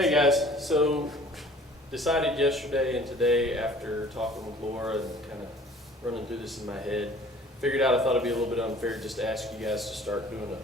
Hey guys, so decided yesterday and today after talking with Laura and kind of running through this in my head, figured out I thought it'd be a little bit unfair just to ask you guys to start doing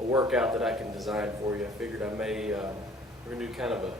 a workout that I can design for you. I figured I may, we're gonna do kind of an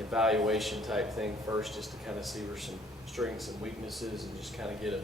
evaluation type thing first just to kind of see where some strengths and weaknesses and just kind of get a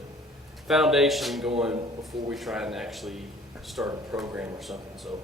foundation going before we try and actually start a program or something. So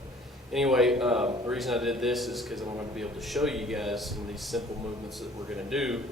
anyway, the reason I did this is because I wanted to be able to show you guys some of these simple movements that we're going to do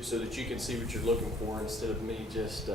so that you can see what you're looking for instead of me just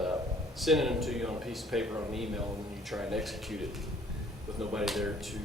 sending them to you on a piece of paper on an email and then you try and execute it with nobody there to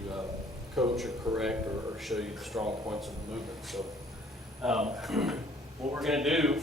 coach or correct or show you the strong points of the movement. So what we're going to do,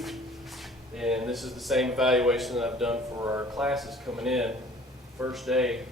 and this is the same evaluation that I've done for our classes coming in, first day,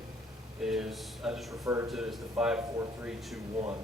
is I just refer to it as the 5-4-3-2-1,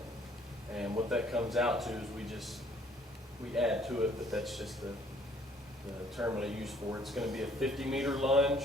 and what that comes out to is we add to it, but that's just the term that I use for it. It's going to be a 50-meter lunge,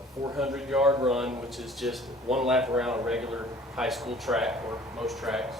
a 400-yard run, which is just one lap around a regular high school track or most tracks,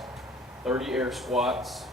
30 air squats,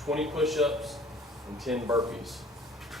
20 push-ups, and 10 burpees.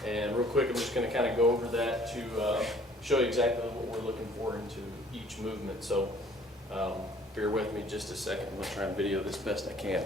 And real quick, I'm just going to kind of go over that to show you exactly what we're looking for into each movement. So bear with me just a second. I'm going to try and video this best I can.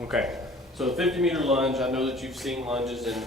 Okay, so the 50-meter lunge, I know that you've seen lunges and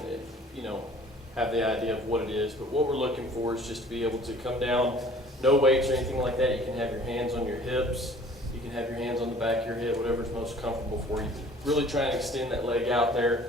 have the idea of what it is, but what we're looking for is just to be able to come down, no weights or anything like that. You can have your hands on your hips, you can have your hands on the back of your head, whatever's most comfortable for you. Really try and extend that leg out there,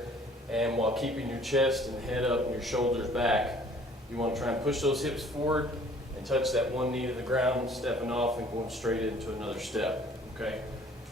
and while keeping your chest and head up and your shoulders back, you want to try and push those hips forward and touch that one knee to the ground, stepping off and going straight into another step, okay?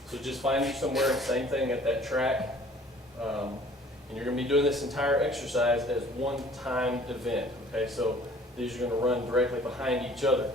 So just find you somewhere, same thing at that track, and you're going to be doing this entire exercise as one timed event, okay? So these are going to run directly behind each other.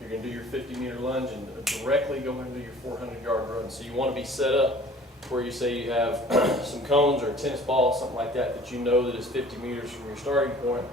You're going to do your 50-meter lunge and directly go into your 400-yard run. So you want to be set up where you say you have some cones or a tennis ball, something like that, that you know that is 50 meters from your starting point,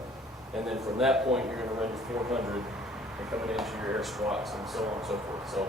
and then from that point you're going to run your 400 and coming into your air squats and so on and so forth. So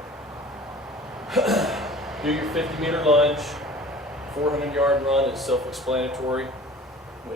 do your 50-meter lunge, 400-yard run is self-explanatory.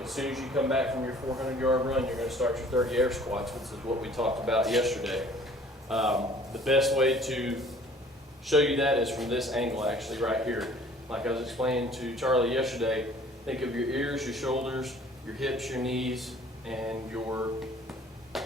As soon as you come back from your 400-yard run, you're going to start your 30 air squats, which is what we talked about yesterday. The best way to show you that is from this angle, actually, right here. Like I was explaining to Charlie yesterday, think of your ears, your shoulders, your hips, your knees, and your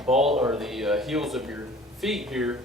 ball or the heels of your feet here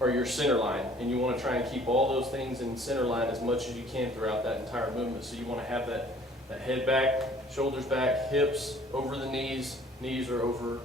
are your center line. And you want to try and keep all those things in center line as much as you can throughout that entire movement. So you want to have that head back, shoulders back, hips over the knees, knees are over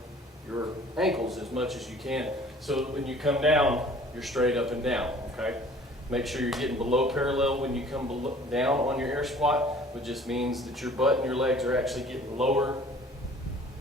your ankles as much as you can. So when you come down, you're straight up and down, okay? Make sure you're getting below parallel when you come down on your air squat, which just means that your butt and your legs are actually getting lower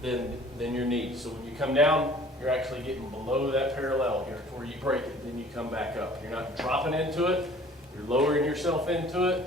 than your knees. So when you come down, you're actually getting below that parallel here to where you break it, then you come back up. You're not dropping into it, you're lowering yourself into it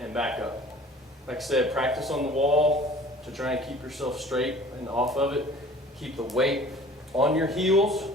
and back up. Like I said, practice on the wall to try and keep yourself straight and off of it. Keep the weight on your heels,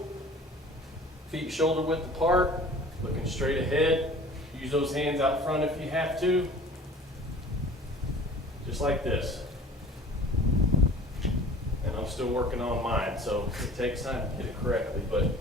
feet shoulder width apart, looking straight ahead. Use those hands out front if you have to. Just like this. And I'm still working on mine, so it takes time to get it correctly. But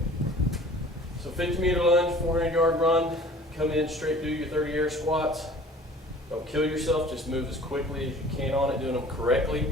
so 50-meter lunge, 400-yard run, come in straight, do your 30 air squats. Don't kill yourself, just move as quickly as you can on it, doing them correctly.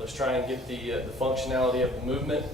Let's try and get the functionality of the movement.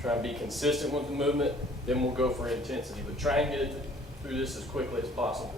Try and be consistent with the movement, then we'll go for intensity. But try and get it through this as quickly as possible.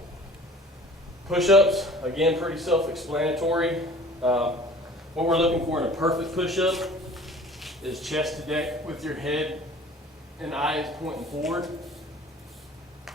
Push-ups, again, pretty self-explanatory. What we're looking for in a perfect push-up is chest to deck with your head and eyes pointing forward.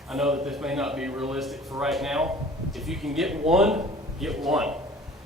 I know that this may not be realistic for right now. If you can get one, get one.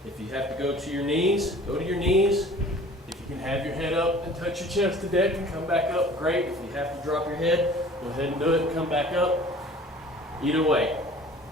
If you have to go to your knees, go to your knees. If you can have your head up and touch your chest to deck and come back up, great. If you have to drop your head, go ahead and do it and come back up. Either way,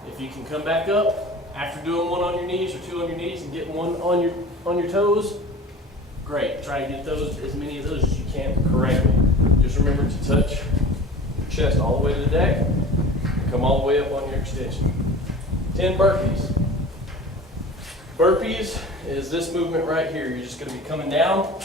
if you can come back up after doing one on your knees or two on your knees and getting one on your toes, great. Try to get those, as many of those as you can correctly. Just remember to touch your chest all the way to the deck, and come all the way up on your extension. 10 burpees. Burpees is this movement right here. You're just going to be coming down,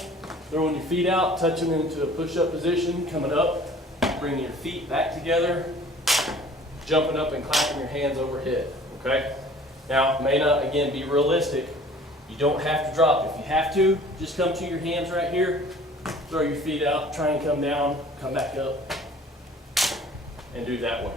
throwing your feet out, touching into a push-up position, coming up, bringing your feet back together, jumping up and clapping your hands overhead, okay? Now, may not, again, be realistic. You don't have to drop. If you have to, just come to your hands right here, throw your feet out, try and come down, come back up, and do that way.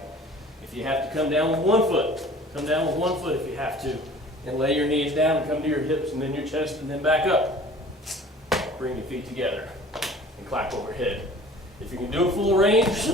If you have to come down with one foot, come down with one foot if you have to, and lay your knees down and come to your hips and then your chest and then back up. Bring your feet together and clap overhead. If you can do a full range,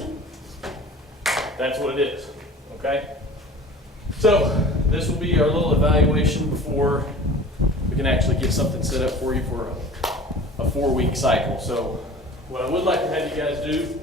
that's what it is, okay? So this will be our little evaluation before we can actually get something set up for you for a 4-week cycle. So what I would like to have you guys do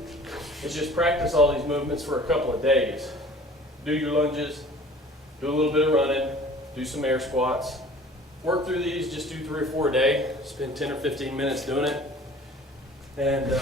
is just practice all these movements for a couple of days. Do your lunges, do a little bit of running, do some air squats. Work through these, just do 3 or 4 a day. Spend 10 or 15 minutes doing it. And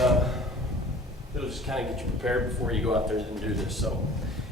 it'll just kind of get you prepared before you go out there and do this. So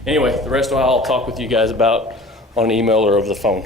anyway, the rest of it I'll talk with you guys about on an email or over the phone.